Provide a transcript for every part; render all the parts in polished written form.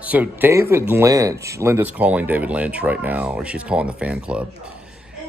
So David Lynch, Linda's calling David Lynch right now, or she's calling the fan club.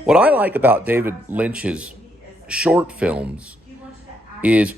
What I like about David Lynch's short films is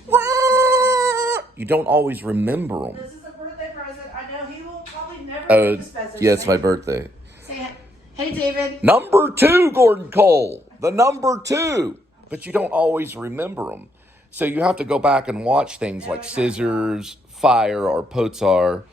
you don't always remember them. This is a birthday present. I know he will probably never Oh, make this present. yeah, it's my birthday. Say, hey, David. Number 2, Gordon Cole. The number 2. But you don't always remember them. So you have to go back and watch things like Scissors, Fire, or Pozar.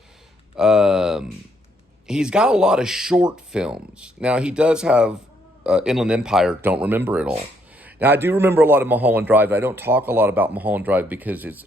He's got a lot of short films. Now, he does have Inland Empire, don't remember it all. Now, I do remember a lot of Mulholland Drive. I don't talk a lot about Mulholland Drive because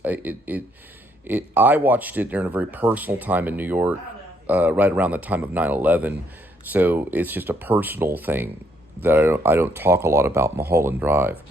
I watched it during a very personal time in New York, right around the time of 9/11. So it's just a personal thing that I don't talk a lot about Mulholland Drive.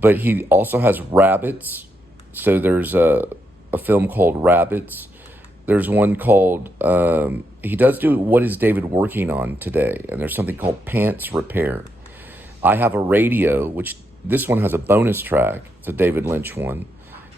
But he also has Rabbits. So there's a film called Rabbits. There's one called, he does do What is David Working On Today? And there's something called Pants Repair. I Have a Radio, which this one has a bonus track. It's a David Lynch one.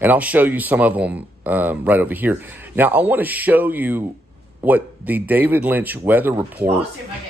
And I'll show you some of them right over here. Now, I want to show you what the David Lynch weather report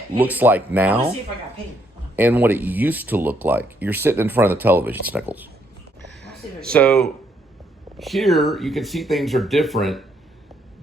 looks like now and what it used to look like. You're sitting in front of the television, Snickles. So here you can see things are different.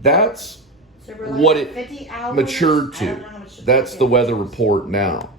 That's what it matured to. That's the weather report now.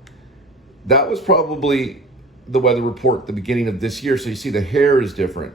That was probably the weather report at the beginning of this year. So you see the hair is different.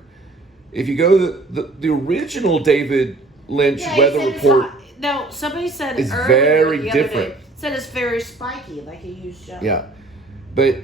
If you go to the original David Lynch weather report, no, somebody said it's earlier very the other different. day, said it's very spiky, like a used show. Yeah, but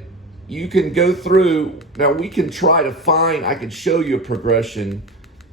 you can go through. Now we can try to find. I can show you a progression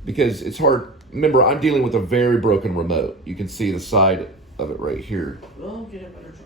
because it's hard. Remember, I'm dealing with a very broken remote. You can see the side of it right here. We'll get a better job.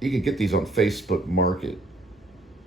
You can get these on Facebook Market.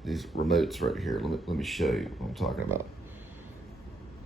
These remotes right here. Let me show you what I'm talking about.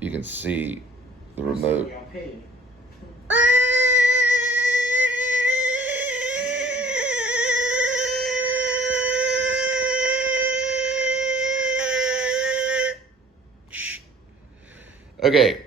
You can see the remote. Okay,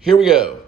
here we go.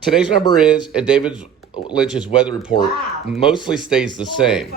Today's number is, and David Lynch's weather report mostly stays the same.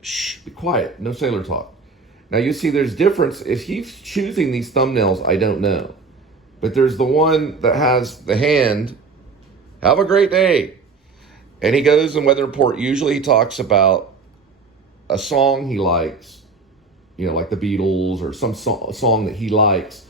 Shh, be quiet. No sailor talk. Now you see there's difference. If he's choosing these thumbnails, I don't know. But there's the one that has the hand, have a great day. And he goes in weather report. Usually he talks about a song he likes, like the Beatles or some song that he likes.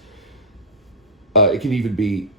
It can even be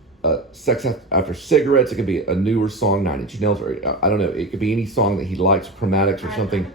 Sex After Cigarettes. It could be a newer song, Nine Inch Nails, or I don't know. It could be any song that he likes, Chromatics or something.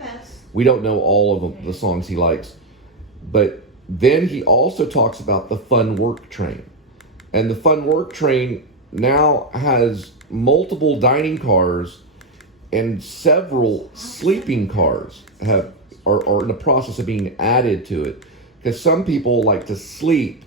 We don't know all of the songs he likes. But then he also talks about the Fun Work Train. And the Fun Work Train now has multiple dining cars and several sleeping cars are in the process of being added to it. Because some people like to sleep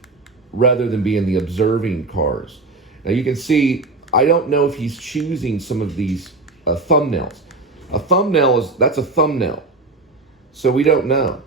rather than be in the observing cars. Now you can see, I don't know if he's choosing some of these thumbnails. A thumbnail that's a thumbnail. So we don't know.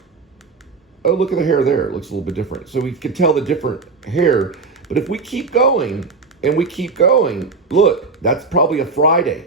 Oh, look at the hair there. It looks a little bit different. So we can tell the different hair. But if we keep going and we keep going, look, that's probably a Friday.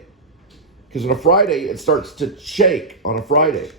Because on a Friday, it starts to shake on a Friday.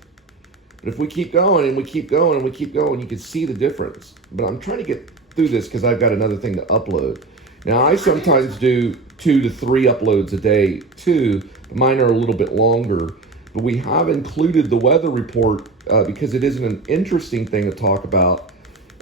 But if we keep going and we keep going and we keep going, you can see the difference. But I'm trying to get through this because I've got another thing to upload. Now, I sometimes do 2 to 3 uploads a day too. Mine are a little bit longer. But we have included the weather report because it isn't an interesting thing to talk about,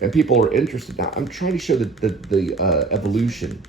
and people are interested. Now, I'm trying to show the evolution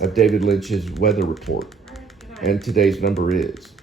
of David Lynch's weather report, and today's number is.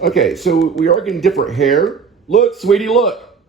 Okay, so we are getting different hair. Look, sweetie, look.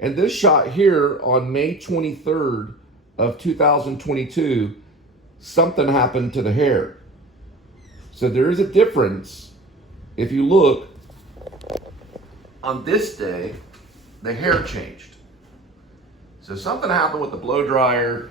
And this shot here on May 23rd of 2022, something happened to the hair. So there is a difference. If you look, on this day, the hair changed. So something happened with the blow dryer.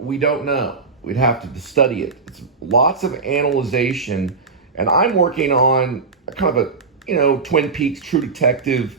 We don't know. We'd have to study it. It's lots of analyzation. And I'm working on kind of a, Twin Peaks, True Detective,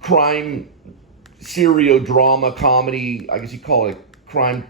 crime, serial drama, comedy. I guess you call it crime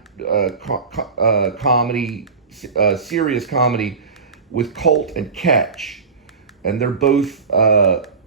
comedy serious comedy with Colt and Catch, and they're both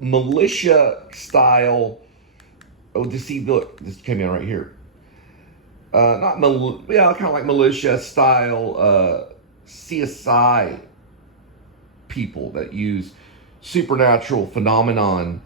militia style. Oh, look, this came in right here. Kind of like militia style CSI people that use supernatural phenomenon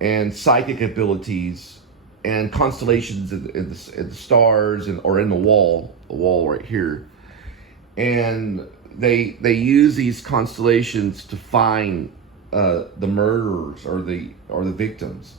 and psychic abilities and constellations in the stars or in the wall right here, and they use these constellations to find the murderers or the victims,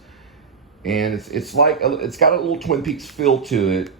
and it's like it's got a little Twin Peaks feel to it.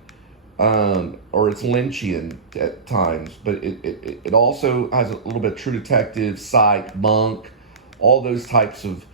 Or it's Lynchian at times, but it also has a little bit of True Detective, Psych, Monk, all those types of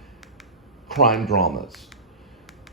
crime dramas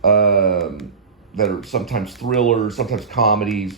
that are sometimes thrillers, sometimes comedies.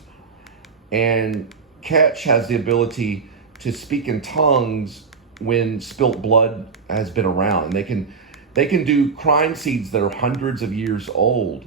And Catch has the ability to speak in tongues when spilt blood has been around, and they can do crime scenes that are hundreds of years old.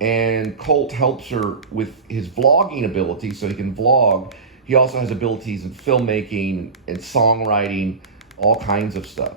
And Colt helps her with his vlogging ability, so he can vlog. He also has abilities in filmmaking and songwriting, all kinds of stuff.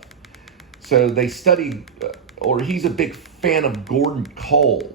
So they studied, or he's a big fan of Gordon Cole,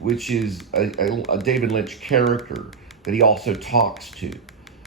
which is a David Lynch character that he also talks to.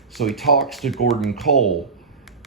So he talks to Gordon Cole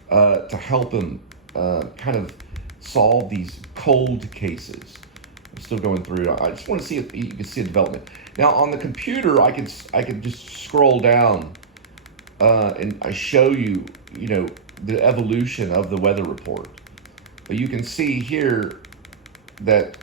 to help him kind of solve these cold cases. I'm still going through it. I just want to see if you can see the development. Now on the computer, I can just scroll down and I show you, the evolution of the weather report. But you can see here that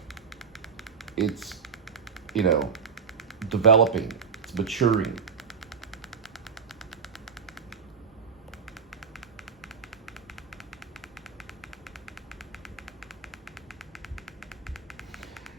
it's, developing, it's maturing.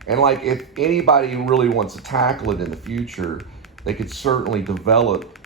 And like, if anybody really wants to tackle it in the future, they could certainly develop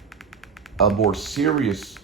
a more serious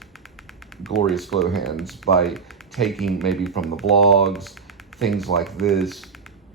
Glorious Glowhands by taking maybe from the vlogs, things like this,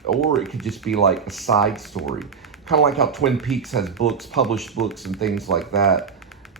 or it could just be like a side story. Kind of like how Twin Peaks has books, published books and things like that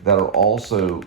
are also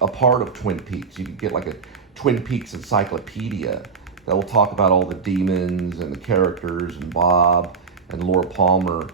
a part of Twin Peaks. You could get like a Twin Peaks encyclopedia that will talk about all the demons and the characters and Bob and Laura Palmer.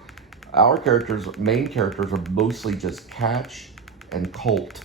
Our main characters are mostly just Catch and Colt.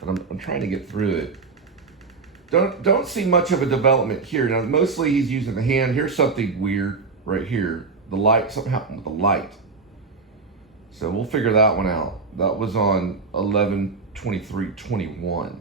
And I'm trying to get through it. Don't see much of a development here. Now, mostly he's using the hand. Here's something weird right here. The light, something happened with the light. So we'll figure that one out. That was on 11/23/21.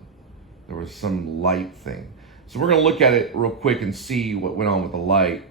There was some light thing. So we're gonna look at it real quick and see what went on with the light.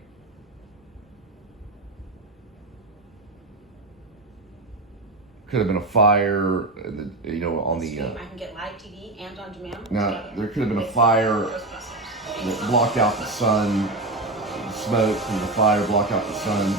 Could have been a fire, on the... I can get live TV and on demand. Now, there could have been a fire that blocked out the sun. The smoke from the fire blocked out the sun.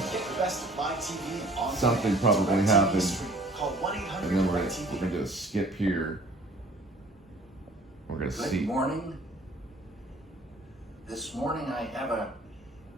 Something probably happened. And then we're gonna do a skip here. We're gonna see. Good morning. This morning I have a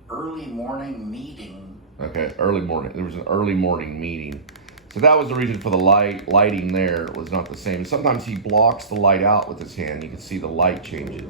early morning meeting. Okay, early morning. There was an early morning meeting. So that was the reason for the lighting there was not the same. Sometimes he blocks the light out with his hand. You can see the light changes.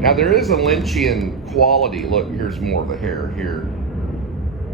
Now there is a Lynchian quality. Look, here's more of the hair here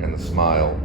and the smile.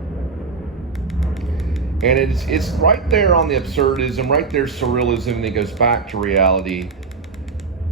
And it's right there on the absurdism, right there surrealism, and it goes back to reality.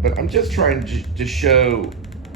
But I'm just trying to show,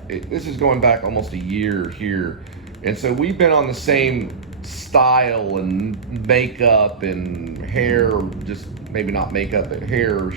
this is going back almost a year here. And so we've been on the same style and makeup and hair, just maybe not makeup, but hair,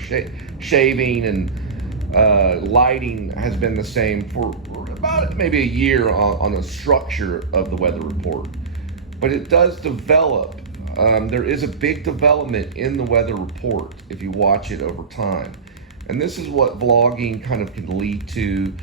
shaving and lighting has been the same for about maybe a year on the structure of the weather report. But it does develop. There is a big development in the weather report if you watch it over time. And this is what vlogging kind of can lead to.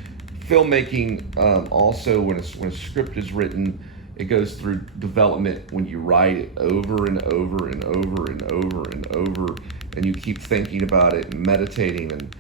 Filmmaking also, when a script is written, it goes through development when you write it over and over and over and over and over. and you keep thinking about it and meditating and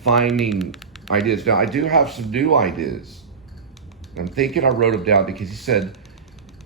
finding ideas. Now, I do have some new ideas. I'm thinking I wrote them down because he said,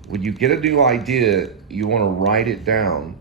when you get a new idea, you want to write it down.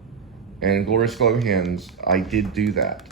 And Glorious Glow Hands, I did do that.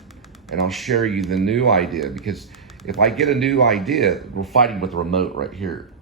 And I'll share you the new idea, because if I get a new idea, we're fighting with the remote right here.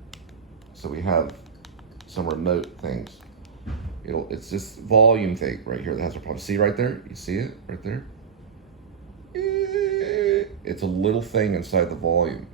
So we have some remote things. It's this volume thing right here that has a problem. See right there? You see it right there? It's a little thing inside the volume.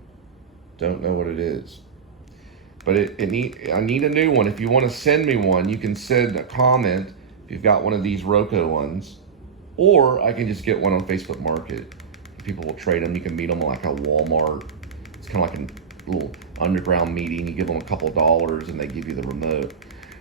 Don't know what it is. But I need a new one. If you want to send me one, you can send a comment if you've got one of these Roku ones. Or I can just get one on Facebook Market. People will trade them. You can meet them like a Walmart. It's kind of like a little underground meeting. You give them a couple $, and they give you the remote.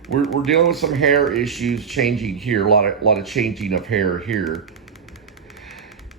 We're dealing with some hair issues, changing here. A lot of changing of hair here.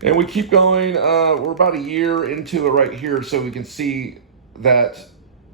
And we keep going. We're about a year into it right here, so we can see that.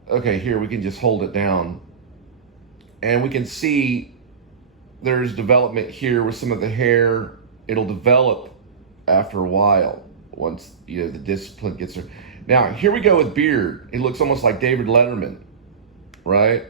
Okay, here we can just hold it down, and we can see there's development here with some of the hair. It'll develop after a while once the discipline gets there. Now here we go with beard. It looks almost like David Letterman, right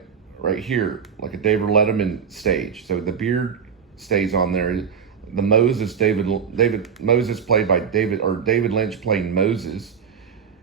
here, like a David Letterman stage. So the beard stays on there. The Moses, David Moses played by David Lynch playing Moses.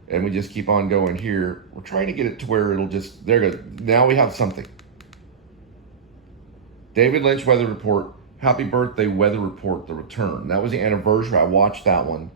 And we just keep on going here. We're trying to get it to where it'll just, there it goes. Now we have something. David Lynch Weather Report, Happy Birthday Weather Report, The Return. That was the anniversary. I watched that one.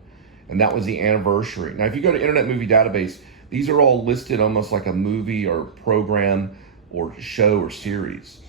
And that was the anniversary. Now, if you go to Internet Movie Database, these are all listed almost like a movie or program or show or series.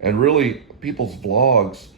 And really, people's vlogs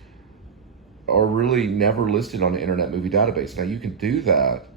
are really never listed on the Internet Movie Database. Now, you can do that.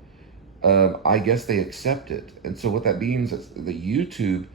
I guess they accept it. And so what that means is that YouTube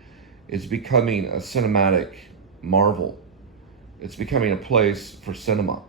is becoming a cinematic marvel. It's becoming a place for cinema.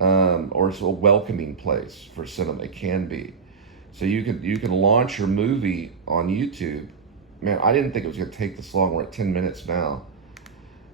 Or it's a welcoming place for cinema. It can be. So you can launch your movie on YouTube. Man, I didn't think it was going to take this long. We're at 10 minutes now.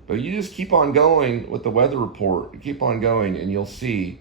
But you just keep on going with the weather report. Keep on going and you'll see.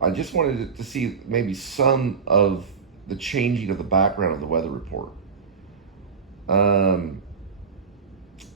I just wanted to see maybe some of the changing of the background of the weather report.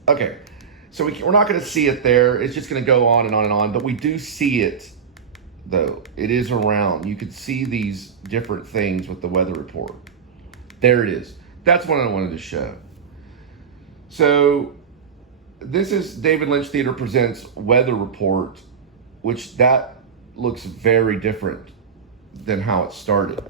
Okay, so we're not going to see it there. It's just going to go on and on and on. But we do see it, though. It is around. You can see these different things with the weather report. There it is. That's what I wanted to show. So this is David Lynch Theater Presents Weather Report, which that looks very different than how it started.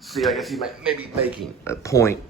See, I guess he may be making a point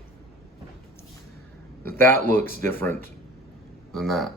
that looks different than that.